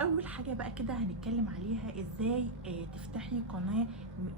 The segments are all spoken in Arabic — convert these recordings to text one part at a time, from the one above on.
اول حاجه بقى كده هنتكلم عليها ازاي تفتحي قناه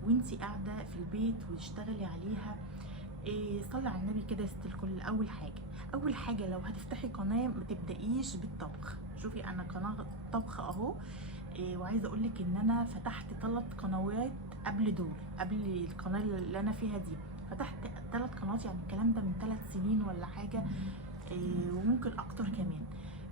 وانتي قاعده في البيت وتشتغلي عليها. صلي على النبي كده يا ست الكل. اول حاجه لو هتفتحي قناه ما تبدايش بالطبخ. شوفي انا قناه طبخ اهو. وعايزه اقول لك ان انا فتحت 3 قنوات قبل دول، قبل القناه اللي انا فيها دي. فتحت 3 قنوات، يعني الكلام ده من 3 سنين ولا حاجه. وممكن اكتر كمان.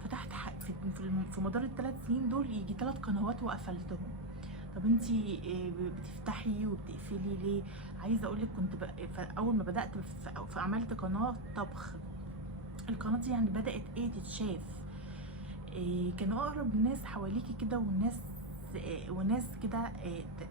فتحت في مدار ال3 سنين دول يجي 3 قنوات وقفلتهم. طب انتي بتفتحي وبتقفلي ليه؟ عايزه اقول لك كنت اول ما بدات عملت قناه طبخ. القناه دي يعني بدات تتشاف. كانوا اقرب الناس حواليكي كده، وناس كده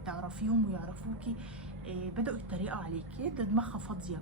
تعرفيهم ويعرفوكي. بدأوا يتريقوا عليكي، ده دماغها فاضية.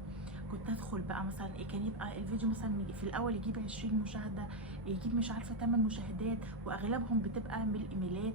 كنت ادخل بقى مثلا كان يبقى الفيديو مثلا في الاول يجيب 20 مشاهدة، يجيب مش عارفة 8 مشاهدات، واغلبهم بتبقى من الايميلات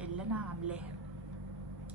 اللي انا عاملاها.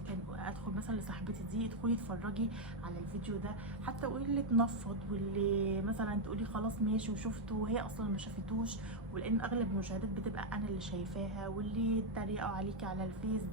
كان ادخل مثلا لصاحبتي دي، ادخلي اتفرجي على الفيديو ده، حتى واللي اتنفض واللي مثلا تقولي خلاص ماشي وشفته وهي اصلا ما شافتوش، ولان اغلب المشاهدات بتبقى انا اللي شايفاها، واللي اتريقوا عليكي على الفيس،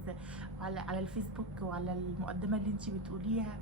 على الفيسبوك وعلى المقدمه اللي انت بتقوليها.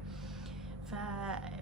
ف...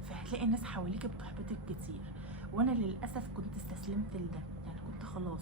فهتلاقي الناس حواليك بتحبطك كتير. وانا للاسف كنت استسلمت لده، يعني كنت خلاص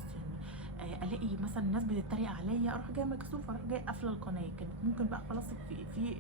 يعني الاقي مثلا الناس بتتريق عليا، اروح جايه مكسوفه، اروح جايه قافله القناه. كانت ممكن بقى خلاص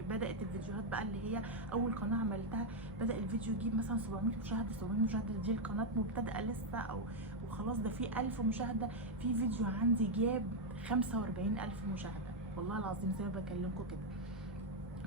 بدات الفيديوهات بقى اللي هي اول قناه عملتها، بدا الفيديو يجيب مثلا 700 مشاهده. 700 مشاهده دي القناه مبتدئه لسه، او وخلاص ده في 1000 مشاهده. في فيديو عندي جاب 45,000 مشاهده، والله العظيم زي ما بكلمكم كده.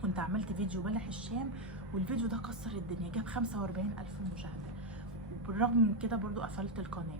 كنت عملت فيديو بلح الشام، والفيديو ده كسر الدنيا، جاب 45,000 مشاهدة. وبالرغم من كده برضو قفلت القناة.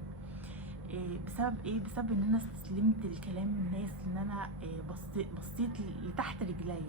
بسبب ايه؟ بسبب ان انا استسلمت لكلام الناس، ان انا بصيت لتحت رجليا.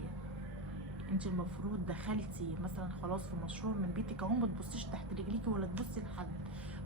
انت المفروض دخلتي مثلا خلاص في مشروع من بيتك اهو، ما تبصيش تحت رجليكي ولا تبصي لحد.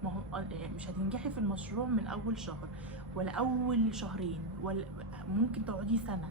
ما هو مش هتنجحي في المشروع من اول شهر ولا اول شهرين، ولا ممكن تقعدي سنة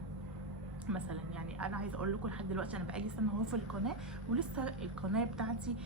مثلا. يعني انا عايزه اقول لكم لحد دلوقتي انا بقالي سنه اهو في القناه، ولسه القناه بتاعتي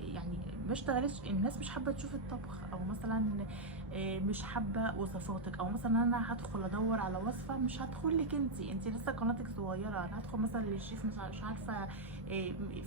يعني ما اشتغلتش. الناس مش حابه تشوف الطبخ، او مثلا مش حابه وصفاتك، او مثلا انا هدخل ادور على وصفه، مش هدخل لك انت لسه قناتك صغيره. انا هدخل مثلا للشيف مش عارفه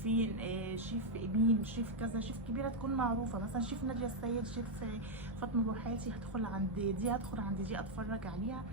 فين، شيف مين، شيف كذا، شيف كبيره تكون معروفه، مثلا شيف ناديه السيد، شيف فاطمه بوحاتي. هدخل عند دي اتفرج عليها.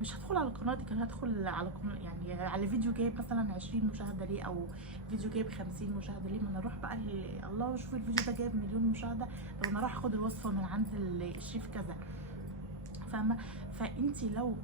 مش هدخل على القناه دي، كان هدخل على قناة يعني على فيديو جايب مثلا 20 مشاهده ليه، او فيديو جايب 50 مشاهده ليه. ما انا اروح بقى الله شوف الفيديو ده جايب مليون مشاهده، طب انا اروح اخد الوصفه من عند الشيف كذا. فاهمه؟ فانت لو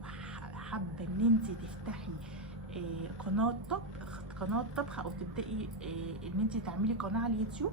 حابه ان انت تفتحي قناه طبخ، او تبداي ان انت تعملي قناه على اليوتيوب،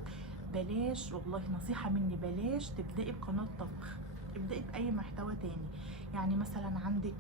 بلاش، والله نصيحه مني، بلاش تبداي بقناه طبخ. ابدأي بأي محتوى تاني. يعني مثلا عندك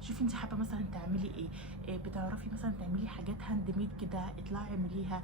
شوفي انت حابة مثلا تعملي ايه. بتعرفي مثلا تعملي حاجات هاند ميد كده، اطلعي اعمليها.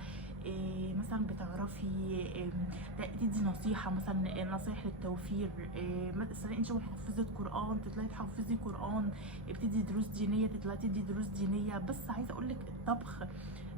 مثلا بتعرفي تدي نصيحة، مثلا نصايح للتوفير. مثلا انت محفظة قرآن، تطلعي تحفظي قرآن. بتدي دروس دينية، تطلعي تدي دروس دينية. بس عايزة اقولك الطبخ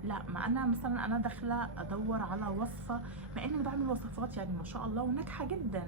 لا، ما انا مثلا انا داخله ادور على وصفه، مع ان انا بعمل وصفات يعني ما شاء الله وناجحه جدا.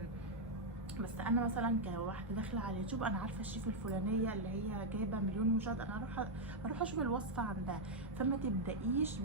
بس انا مثلا كواحده داخله على اليوتيوب، انا عارفه الشيف الفلانيه اللي هي جايبه مليون مشاهده، انا اروح اشوف الوصفه عندها. فما تبدايش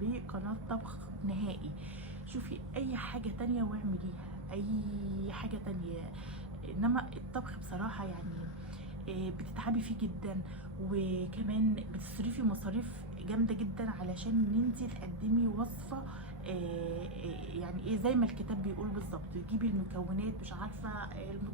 بقناه طبخ نهائي. شوفي اي حاجه تانية واعمليها، اي حاجه تانية. انما الطبخ بصراحه يعني بتتعبي فيه جدا، وكمان بتصرفي مصاريف جامده جدا علشان ان انت تقدمي وصفه يعني ايه زي ما الكتاب بيقول بالظبط. تجيبي المكونات مش عارفه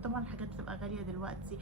طبعا الحاجات بتبقى غاليه دلوقتي،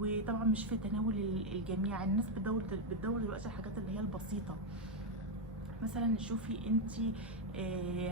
وطبعا مش في تناول الجميع. الناس بتدور دلوقتي الحاجات اللي هي البسيطه. مثلا شوفي انت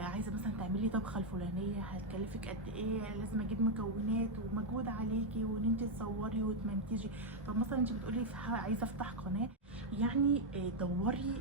عايزه مثلا تعملي طبخه الفلانيه، هتكلفك قد ايه، لازم اجيب مكونات ومجهود عليكي، وان انت تصوري وتمنتجي. طب مثلا انت بتقولي عايزه افتح قناه، يعني دوري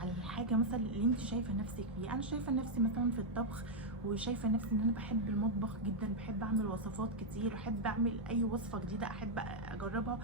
على الحاجه مثلا اللي انت شايفه نفسك فيها. انا شايفه نفسي مثلا في الطبخ، وشايفه نفسي ان انا بحب المطبخ جدا، بحب اعمل وصفات كتير، بحب اعمل اي وصفه جديده احب اجربها،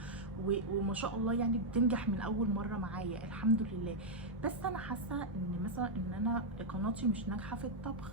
وما شاء الله يعني بتنجح من اول مره معايا الحمد لله. بس انا حاسه ان مثلا ان انا قناتي مش ناجحه في الطبخ.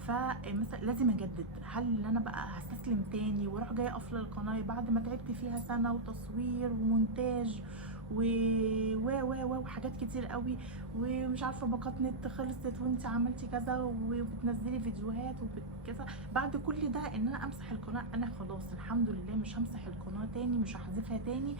فمثلا لازم اجدد. هل انا بقى هستسلم تاني واروح جاي قافله القناه بعد ما تعبت فيها سنه وتصوير ومونتاج وحاجات كتير قوي، ومش عارفه باقات نت خلصت وانت عملتي كذا وبتنزلي فيديوهات وكذا، بعد كل ده ان انا امسح القناه؟ انا خلاص الحمد لله مش همسح القناه تاني، مش هحذفها تاني،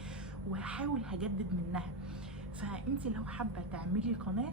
وهحاول هجدد منها. فانت لو حابه تعملي قناه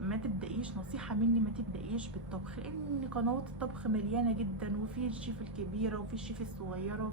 ما تبدايش، نصيحه مني ما تبدايش بالطبخ، لان قنوات الطبخ مليانه جدا، وفي الشيف الكبيره وفي الشيف الصغيره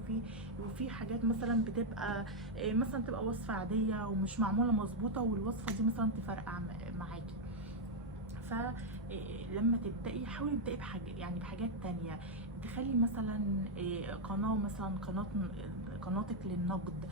وفي حاجات مثلا بتبقى مثلا تبقى وصفه عاديه ومش معموله مظبوطه، والوصفه دي مثلا تفرقع معاكي. فلما تبداي حاولي تبداي بحاجه، يعني بحاجات تانية، تخلي مثلا قناه، مثلا قناتك للنقد،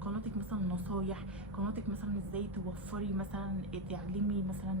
قناتك مثلا نصايح، قناتك مثلا ازاي توفري، مثلا تعلمي مثلا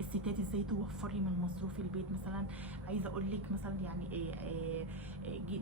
الستات ازاي توفري من مصروف البيت. مثلا عايزه اقول لك مثلا يعني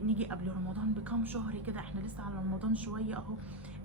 نيجي قبل رمضان بكام شهر كده، احنا لسه على رمضان شويه اهو،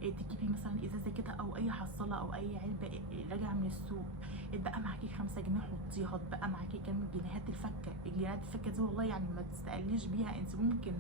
تجيبي مثلا ازازه كده او اي حصاله او اي علبه راجعه من السوق، اتبقى معاكي 5 جنيه حطيها، اتبقى معاكي كام جنيهات الفكه. الجنيهات الفكه دي والله يعني ما تستقليش بيها، انت ممكن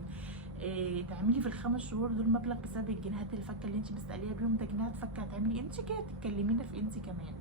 تعملي في ال5 شهور دول مبلغ بسبب الجنيهات الفكه اللي انت مستقليه بيهم. ده جنيهات فكه، هتعملي انت كده تتكلمينا في انت كمان،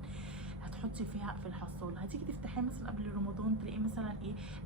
هتحطي فيها في الحصاله، هتيجي تفتحيها مثلا قبل رمضان تلاقي مثلا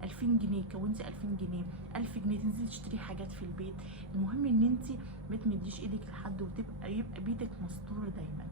2000 جنيه، كونتي 2000 جنيه، 1000 جنيه تنزلي تشتري حاجات في البيت. المهم ان انت ما تمديش ايدك لحد، يبقى بيتك مستور دايما.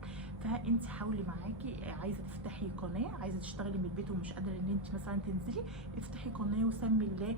فانت حاولي معاكي، عايزه تفتحي قناه، عايزه تشتغلي من البيت ومش قادره ان انت مثلا تنزلي، افتحي قناه وسمي الله.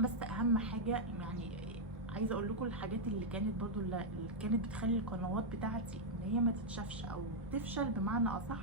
بس اهم حاجه يعني عايزه اقول لكم الحاجات اللي كانت برضو اللي كانت بتخلي القنوات بتاعتي ان هي ما تتشافش او تفشل بمعنى اصح،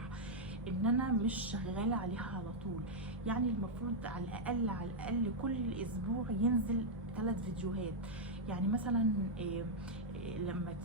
ان انا مش شغاله عليها على طول. يعني المفروض على الاقل كل اسبوع ينزل 3 فيديوهات. يعني مثلا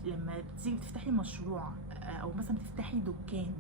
لما تيجي تفتحي مشروع او مثلا تفتحي دكان،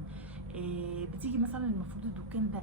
بتيجي مثلا المفروض الدكان ده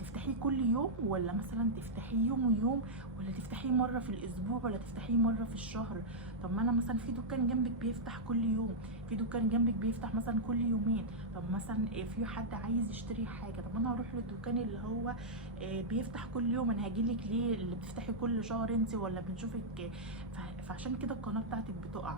تفتحيه كل يوم، ولا مثلا تفتحيه يوم ويوم، ولا تفتحيه مره في الاسبوع، ولا تفتحيه مره في الشهر؟ طب ما انا مثلا في دكان جنبك بيفتح كل يوم، في دكان جنبك بيفتح مثلا كل يومين، طب مثلا في حد عايز يشتري حاجه، طب انا هروح للدكان اللي هو بيفتح كل يوم، انا هجيلك ليه اللي بتفتحي كل شهر انت ولا بنشوفك؟ فعشان كده القناه بتاعتك بتقع.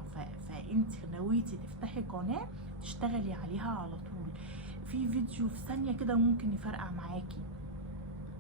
فانت نويتي تفتحي قناه تشتغلي عليها على طول، في فيديو في ثانيه كده ممكن يفرقع معاكي.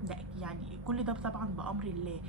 ده يعني كل ده طبعا بامر الله.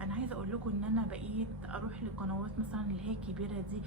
انا عايزه اقول لكم ان انا بقيت اروح لقنوات مثلا اللي هي الكبيره دي،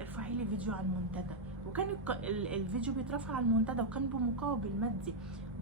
ارفعي لي فيديو على المنتدى، وكان الفيديو بيترفع على المنتدى وكان بمقابل مادي،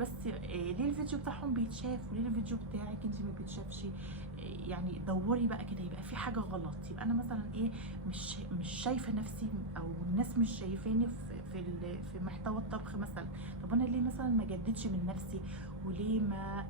بس ليه الفيديو بتاعهم بيتشاف وليه الفيديو بتاعك انت ما بيتشافش؟ يعني دوري بقى كده، يبقى في حاجه غلط، يبقى انا مثلا مش شايفه نفسي، او الناس مش شايفاني في محتوى الطبخ مثلا. طب انا ليه مثلا ما جددش من نفسي، وليه ما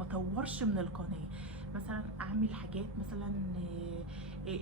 اطورش من القناه؟ مثلا اعمل حاجات مثلا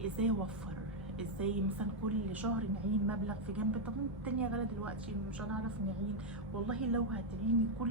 ازاي اوفر، ازاي مثلا كل شهر نعين مبلغ في جنب. طب الدنيا غلا دلوقتي مش هنعرف نعين، والله لو هتعيني كل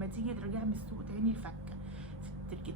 ما تيجي ترجعي من السوق تعيني الفكه،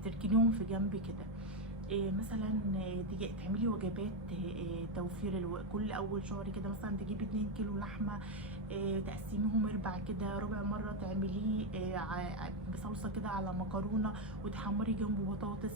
تركنيهم في جنب كده. مثلا تيجي تعملي وجبات توفير كل اول شهر كده، مثلا تجيبي 2 كيلو لحمه، تقسميهم ربع كده، ربع مره تعمليه بصلصه كده على مكرونه وتحمري جنبه بطاطس،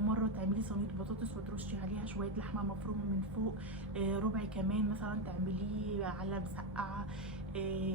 مره تعملي صينيه بطاطس وترشي عليها شويه لحمه مفرومه من فوق، ربع كمان مثلا تعمليه على مسقعه.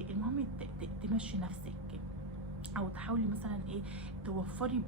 المهم تمشي نفسك، او تحاولي مثلا توفري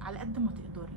على قد ما تقدري.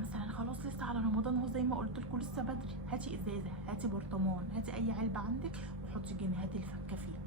مثلا خلاص لسه على رمضان اهو، زي ما قلت لكم لسه بدري، هاتي ازازه، هاتي برطمان، هاتي اي علبه عندك وحطي جنيهات الفكه فيها.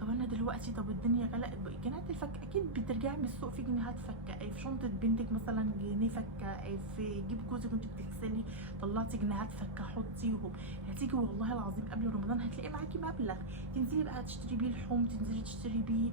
طب انا دلوقتي، طب الدنيا غلقت، جنيهات الفكه اكيد بترجعي من السوق في جنيهات فكه، في شنطه بنتك مثلا جنيه فكه، في جيب جوزك وانت بتغسلي طلعتي جنيهات فكه حطيهم. هتيجي والله العظيم قبل رمضان هتلاقي معاكي مبلغ تنزلي بقى تشتري بيه لحوم، تنزلي تشتري بيه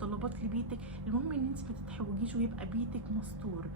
طلبات لبيتك. المهم ان انت ما تتحوجيش ويبقى بيتك مستور.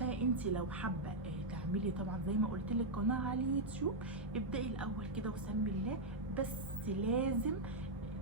فانت لو حابه تعملي طبعا زي ما قلت لك قناه على اليوتيوب، ابدأي الاول كده وسمي الله، بس لازم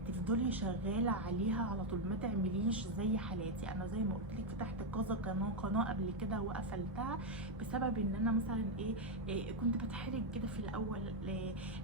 تفضلي شغاله عليها على طول، ما تعمليش زي حالاتي. انا زي ما قلت لك فتحت كذا قناه قبل كده وقفلتها بسبب ان انا مثلا كنت بتحرج كده في الاول،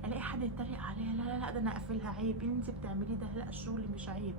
الاقي حد يتريق عليا، لا لا لا ده انا اقفلها، عيب اللي انت بتعمليه ده، لا الشغل مش عيب.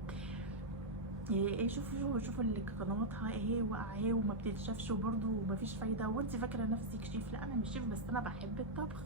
شوفوا اللي قنواتها اهي واقعه اهي وما بتتشافش وبرده مفيش فايده، وانت فاكره نفسك شيف. لا انا مش شيف، بس انا بحب الطبخ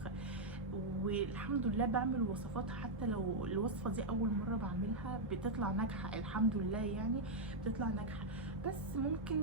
والحمد لله بعمل وصفات، حتى لو الوصفه دي اول مره بعملها بتطلع ناجحه الحمد لله، يعني بتطلع ناجحه. بس ممكن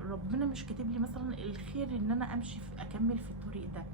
ربنا مش كاتب لي مثلا الخير ان انا امشي اكمل في الطريق ده،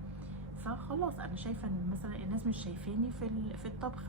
فخلاص انا شايفه ان مثلا الناس مش شايفاني في الطبخ،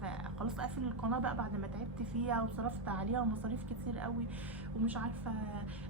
فخلاص اقفل القناه بقى بعد ما تعبت فيها وصرفت عليها مصاريف كتير قوي ومش عارفه.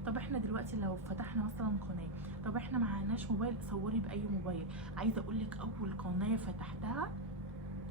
طب احنا دلوقتي لو فتحنا مثلا قناه، طب احنا معناش موبايل، صوري باي موبايل. عايزه اقول لك اول قناه فتحتها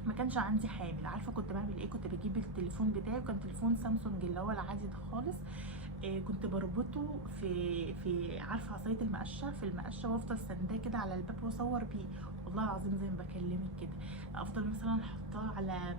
ما كانش عندي حامل. عارفه كنت بعمل ايه؟ كنت بجيب التليفون بتاعي، وكان تليفون سامسونج اللي هو العادي ده خالص، كنت بربطه في عارفه عصايه المقشه، في المقشه، وافضل سنداه كده على الباب واصور بيه. والله العظيم زي ما بكلمك كده، افضل مثلا احطها على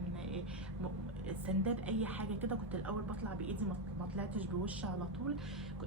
سنداه باي حاجه كده. كنت الاول بطلع بايدي، ما طلعتش بوشي على طول،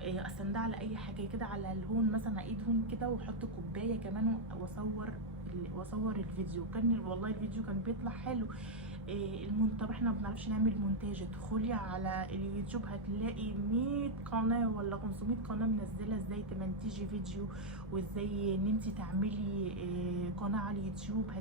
اسنداه على اي حاجه كده، على الهون مثلا، ايد هون كده، واحط كوبايه كمان واصور الفيديو. كان والله الفيديو كان بيطلع حلو. طب احنا ما بنعرفش نعمل مونتاج، ادخلي على اليوتيوب هتلاقي 100 قناه ولا 500 قناه منزله ازاي تمنتجي فيديو، وازاي ان انت تعملي قناه على اليوتيوب.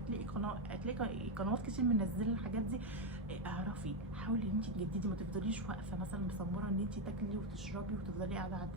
هتلاقي قنوات كتير منزله الحاجات دي. اعرفي، حاولي ان انت تجددي، ما تفضليش واقفه مثلا مصمره ان انت تاكلي وتشربي وتفضلي قاعده على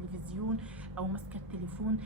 التلفزيون او ماسكه التليفون.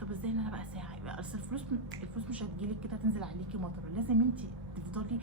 طب ازاي ان انا بقى ساعه؟ اصل الفلوس مش هتجيلك كده تنزل عليكي مطر، لازم انت تفضلي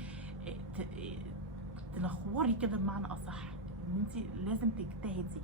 تنخوري كده بمعنى اصح، ان انت لازم تجتهدي.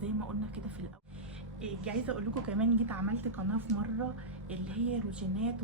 زي ما قلنا كده في الاول. عايزه اقول لكم كمان، جيت عملت قناه في مره اللي هي روتينات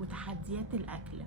وتحديات الاكل،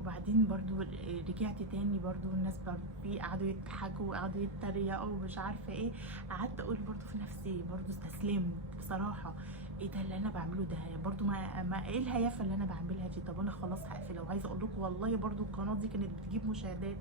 وبعدين برضو رجعت تاني، برضو الناس فيه قعدوا يضحكوا وقعدوا يتريقوا ومش عارفه ايه. قعدت اقول برضو في نفسي، برضو استسلمت بصراحه. ايه ده اللي انا بعمله ده؟ برضو ما ايه الهيافه اللي انا بعملها دي؟ طب انا خلاص هقفلها. وعايزه اقول لكم والله برضو القناه دي كانت بتجيب مشاهدات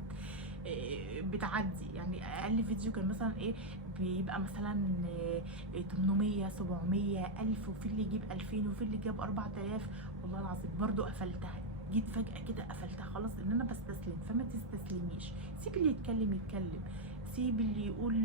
بتعدي، يعني اقل فيديو كان مثلا ايه بيبقى مثلا 800 700 1000، وفي اللي يجيب 2000 وفي اللي جاب 4000. والله العظيم برضو قفلتها، جيت فجأة كده قفلتها خلاص، ان انا بستسلم. فما تستسلميش، سيب اللي يتكلم، سيب اللي يقول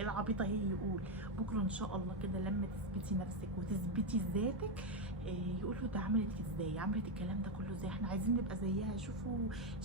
العبيطة هي يقول. بكرة ان شاء الله كده لما تثبتي نفسك وتثبتي ذاتك، يقولوا ده عملت ازاي، عملت الكلام ده كله ازاي، احنا عايزين نبقى زيها. شوفوا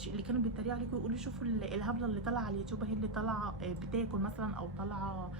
اللي كانوا بيتريقوا عليكم، يقولوا شوفوا الهبله اللي طالعه على اليوتيوب، هي اللي طالعه بتاكل مثلا، او طالعه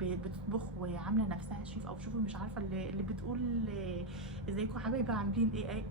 بتطبخ وعامله نفسها شيف، او شوفوا مش عارفه اللي بتقول ازيكم حبايبي عاملين ايه.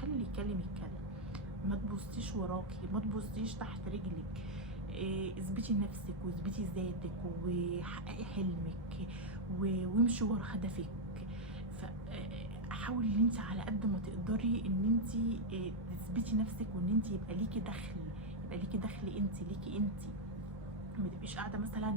خلي اللي يتكلم، ما تبصيش وراكي، ما تبصيش تحت رجلك. اثبتي نفسك واثبتي ذاتك وحققي حلمك وامشي ورا هدفك. حاولي ان انت على قد ما تقدري ان انت تثبتي نفسك، وان انت يبقى ليكي دخل، انت ليكي انت. ما تبقيش قاعده مثلا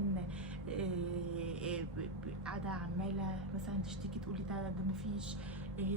قاعده عماله مثلا تشتكي تقولي ده مفيش،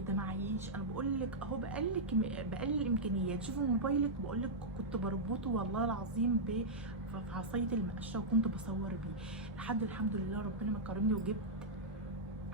ده معيش. انا بقول لك اهو، بقلل الامكانيات. شوفي موبايلك، بقول لك كنت بربطه والله العظيم في عصايه المقشه، وكنت بصور بيه لحد الحمد لله ربنا ما كرمني،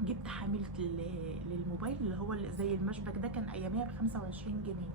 جبت حامل للموبايل اللي هو زي المشبك ده، كان اياميها ب 25 جنيه.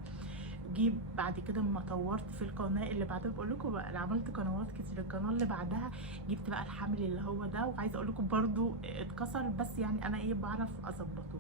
جيب بعد كده اما طورت في القناه اللي بعدها، بقول لكم بقى انا عملت قنوات كتير، القناه اللي بعدها جبت بقى الحمل اللي هو ده، وعايزه اقول لكم برده اتكسر، بس يعني انا بعرف اظبطه.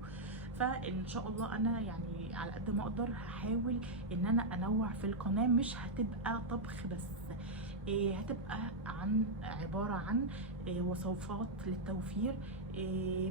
فان شاء الله انا يعني على قد ما اقدر هحاول ان انا انوع في القناه، مش هتبقى طبخ بس، هتبقى عباره عن وصفات للتوفير،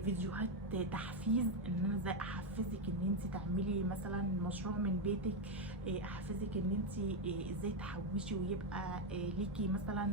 فيديوهات تحفيز، ان انا ازاي احفزك ان انت تعملي مثلا مشروع من بيتك، احفزك ان انت ازاي تحوشي ويبقى ليكي مثلا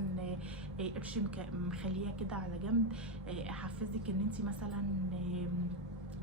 قرش مخليه كده على جنب، احفزك ان انت مثلا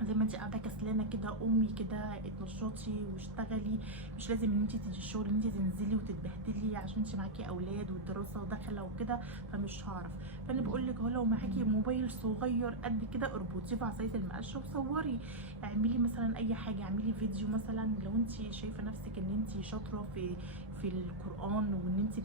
زي ما انت قاعده كسلانه كده، قومي كده اتنشطي واشتغلي. مش لازم ان انت تيجي الشغل ان انت تنزلي وتتبهدلي عشان انت معاكي اولاد والدراسه وداخله وكده، فمش هعرف. فانا بقول لك اهو، لو معاكي موبايل صغير قد كده اربطيه في عصايه المقشه وصوري، اعملي مثلا اي حاجه، اعملي فيديو مثلا لو انت شايفه نفسك ان انت شاطره في القران، وان انت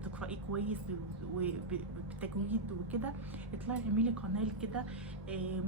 بتقراي كويس وبتجويد وكده، اطلعي اعملي قناه كده.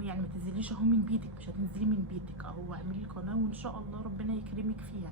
يعني ما تنزليش اهو من بيتك، مش هتنزلي من بيتك اهو، اعملي قناه وان شاء الله ربنا يكرمك فيها.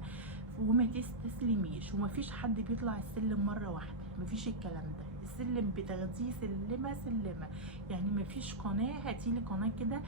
وما تستسلميش، ومفيش حد بيطلع السلم مره واحده، مفيش الكلام ده. السلم بتاخديه سلمه سلمه. يعني مفيش قناه هاتيلي قناه كده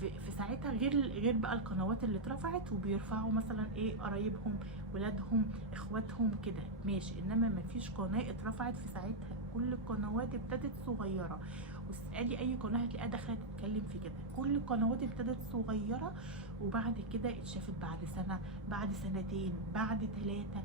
في ساعتها، غير بقى القنوات اللي اترفعت وبيرفعوا مثلا ايه قرايبهم، ولادهم، اخواتهم كده ماشي، انما مفيش قناه اترفعت في ساعتها. كل القنوات ابتدت صغيره، واسالي اي قناه هتلاقيها داخله تتكلم في كده. كل القنوات ابتدت صغيره، وبعد كده اتشافت بعد سنه، بعد سنتين، بعد 3.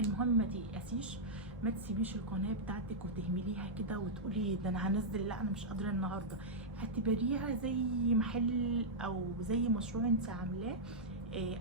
المهم ما تيأسيش، ما تسيبيش القناه بتاعتك وتهمليها كده وتقولي ده انا هنزل، لا انا مش قادره النهارده. اعتبريها زي محل او زي مشروع انت عاملاه،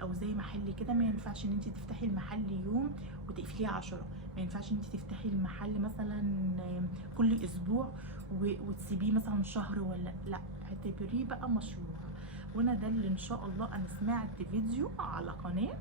او زي محل كده. ما ينفعش ان انت تفتحي المحل يوم وتقفليه 10. ما ينفعش ان انت تفتحي المحل مثلا كل اسبوع وتسيبيه مثلا شهر، ولا لا، اعتبريه بقى مشروع. وانا ده اللي ان شاء الله انا سمعت فيديو على قناه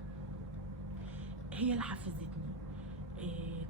هي اللي حفزتني.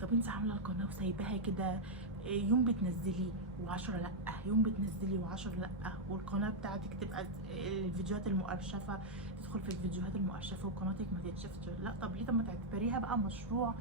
طب انت عامله القناه وسايباها كده، يوم بتنزلي و10 لا، يوم بتنزلي و10 لا، والقناه بتاعتك تبقى الفيديوهات المؤرشفه، تدخل في الفيديوهات المؤرشفه وقناتك ما تتشافش. لا طب ليه؟ طب ما تعتبريها بقى مشروع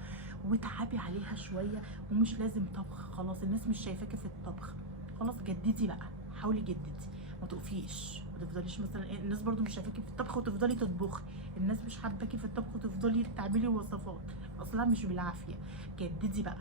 وتعبي عليها شويه. ومش لازم طبخ، خلاص الناس مش شايفاكي في الطبخ، خلاص جددي بقى، حاولي جددي، ما تقفيش. ما تفضليش مثلا الناس برضو مش شايفاكي في الطبخ وتفضلي تطبخي، الناس مش حاباكي في الطبخ وتفضلي تعملي وصفات، اصلا مش بالعافيه. جددي بقى،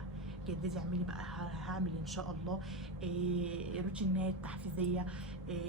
جددي، اعملي بقى. هعمل ان شاء الله روتينات تحفيزيه.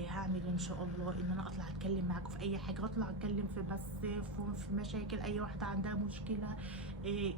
هعمل ان شاء الله ان انا اطلع اتكلم معاكم في اي حاجه، اطلع اتكلم في بس في مشاكل اي واحده عندها مشكله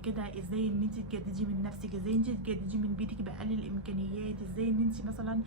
كده. ازاي ان انت تجددي من نفسك، ازاي ان انت تجددي من بيتك باقل الامكانيات، ازاي ان انت مثلا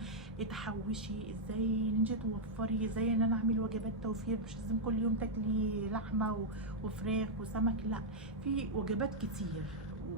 تحوشي، ازاي ان انت توفري، ازاي ان انا اعمل وجبات توفير. مش لازم كل يوم تاكلي لحمه وفراخ وسمك، لا، في وجبات كتير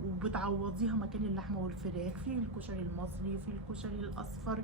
وبتعوضيها مكان اللحمه والفراخ، في الكشري المصري، في الكشري الاصفر،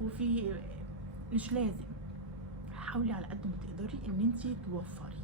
وفي مش لازم. حاولي على قد ما تقدري ان انت توفري.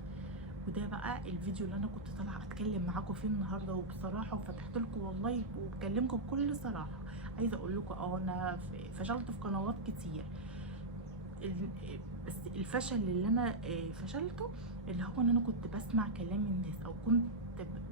وده بقى الفيديو اللي انا كنت طالعه اتكلم معاكم فيه النهارده، وبصراحه وفتحت لكم والله وبكلمكم بكل صراحه. عايزه اقول لكم انا فشلت في قنوات كتير. بس الفشل اللي انا فشلته اللي هو ان انا كنت بسمع كلام الناس، او كنت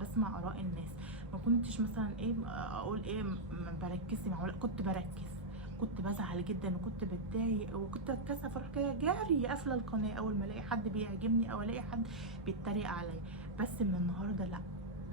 بسمع اراء الناس. ما كنتش مثلا ايه اقول ايه ما بركزش مع، لا كنت بركز. كنت بزعل جدا وكنت بتضايق وكنت اتكسف اروح جاري قافله القناه اول ما الاقي حد بيعجبني او الاقي حد بيتريق عليا. بس من النهارده لا،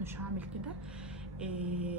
مش هعمل كده.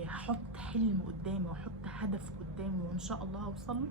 هحط حلم قدامي واحط هدف قدامي وان شاء الله هوصله.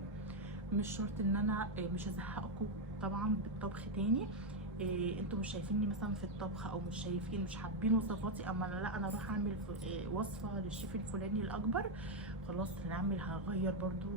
مش شرط ان انا مش هزهقكم طبعا بالطبخ تاني. انتوا مش شايفيني مثلا في الطبخ، او مش شايفين مش حابين وصفاتي، اما لا انا اروح اعمل وصفه للشيف الفلاني الاكبر. خلاص هنعمل، هغير برضو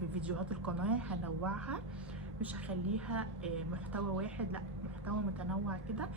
في فيديوهات القناه، هنوعها، مش هخليها محتوى واحد، لا محتوى متنوع كده.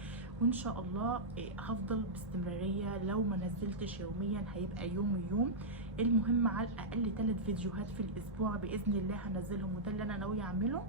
وان شاء الله هفضل باستمراريه. لو ما نزلتش يوميا هيبقى يوم ويوم. المهم على الاقل 3 فيديوهات في الاسبوع باذن الله هنزلهم، وده اللي انا ناويه اعمله.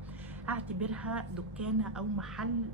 اعتبرها دكانه او محل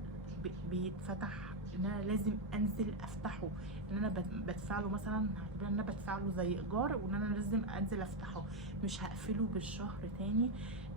بيتفتح، ان انا لازم انزل افتحه، ان انا بدفع له مثلا، هعتبر ان انا بدفع له زي ايجار، وان انا لازم انزل افتحه. مش هقفله بالشهر تاني،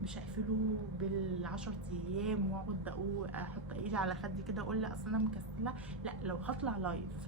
مش هقفله بال10 ايام واقعد اقول احط ايدي على خدي كده اقول لا اصل انا مكسله. لا، لو هطلع لايف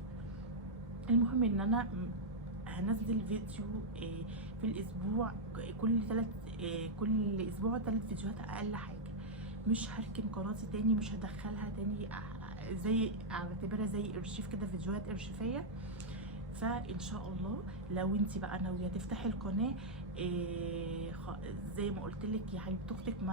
المهم ان انا هنزل فيديو في الاسبوع، كل اسبوع 3 فيديوهات اقل حاجه. مش هركن قناتي تاني، مش هدخلها تاني، زي اعتبرها زي ارشيف كده، فيديوهات ارشيفيه. فان شاء الله لو انت بقى ناويه تفتحي القناه زي ما قلت لك يا حبيبه اختك،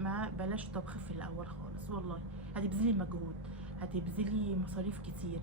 ما بلاش طبخ في الاول خالص. والله هتبذلي مجهود، هتبذلي مصاريف كتير.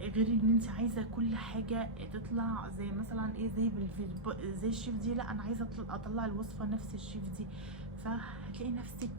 غير ان انت عايزه كل حاجه تطلع زي مثلا ايه زي الشيف دي، لا انا عايزه اطلع الوصفه نفس الشيف دي. فهتلاقي نفسك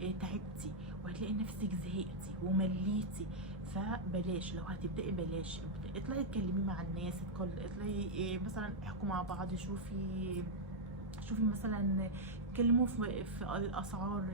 تعبتي، وهتلاقي نفسك زهقتي ومليتي. فبلاش، لو هتبدأي بلاش. اطلعي اتكلمي مع الناس، اطلعي مثلا احكوا مع بعض، شوفي مثلا اتكلموا في الاسعار،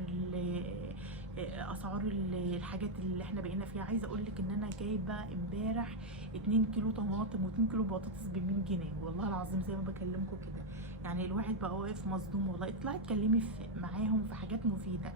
اسعار الحاجات اللي احنا بقينا فيها. عايزه اقول لك ان انا جايبه امبارح 2 كيلو طماطم و2 كيلو بطاطس ب100 جنيه والله العظيم زي ما بكلمكم كده. يعني الواحد بقى واقف مصدوم والله. اطلعي اتكلمي معاهم في حاجات مفيده.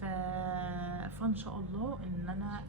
ف... فان شاء الله ان انا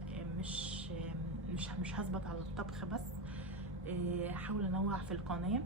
مش هثبت على الطبخ بس، هحاول انوع في القناه،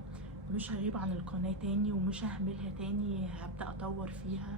مش هغيب عن القناه تاني ومش ههملها تاني، هبدا اطور فيها.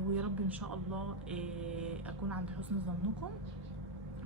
ويا رب ان شاء الله اكون عند حسن ظنكم،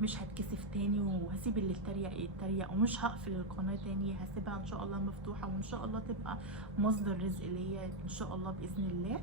مش هتكسف تاني وهسيب اللي يتريق ومش هقفل القناه تاني، هسيبها ان شاء الله مفتوحه، وان شاء الله تبقى مصدر رزق ليا ان شاء الله باذن الله.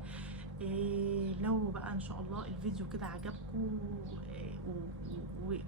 لو بقى ان شاء الله الفيديو كده عجبكم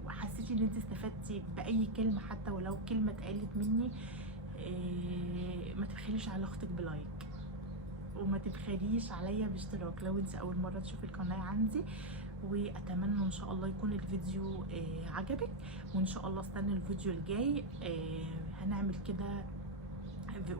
وحسيتي ان انت استفدتي باي كلمه، حتى ولو كلمه اتقالت مني، ما تبخليش على اختك بلايك، وما تبخليش عليا باشتراك لو انت اول مره تشوفي القناه عندي. واتمنى ان شاء الله يكون الفيديو عجبك، وان شاء الله استنى الفيديو الجاي. هنعمل كده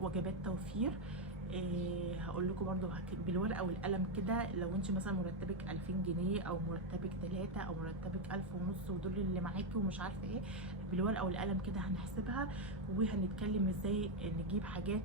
وجبات توفير. هقول لكم برضو بالورقه والقلم كده، لو انت مثلا مرتبك 2000 جنيه او مرتبك 3 او مرتبك 1500 ودول اللي معاكي ومش عارفه ايه، بالورقه والقلم كده هنحسبها، وهنتكلم ازاي نجيب حاجات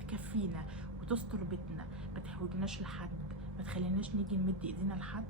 تكفينا وتستر بيتنا، ما تحوجناش لحد، ما تخليناش نيجي نمد ايدينا لحد.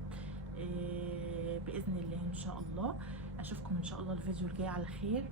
باذن الله ان شاء الله اشوفكم ان شاء الله الفيديو الجاي على خير،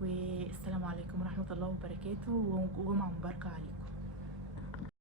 والسلام عليكم ورحمه الله وبركاته، وجمعه مباركه عليكم.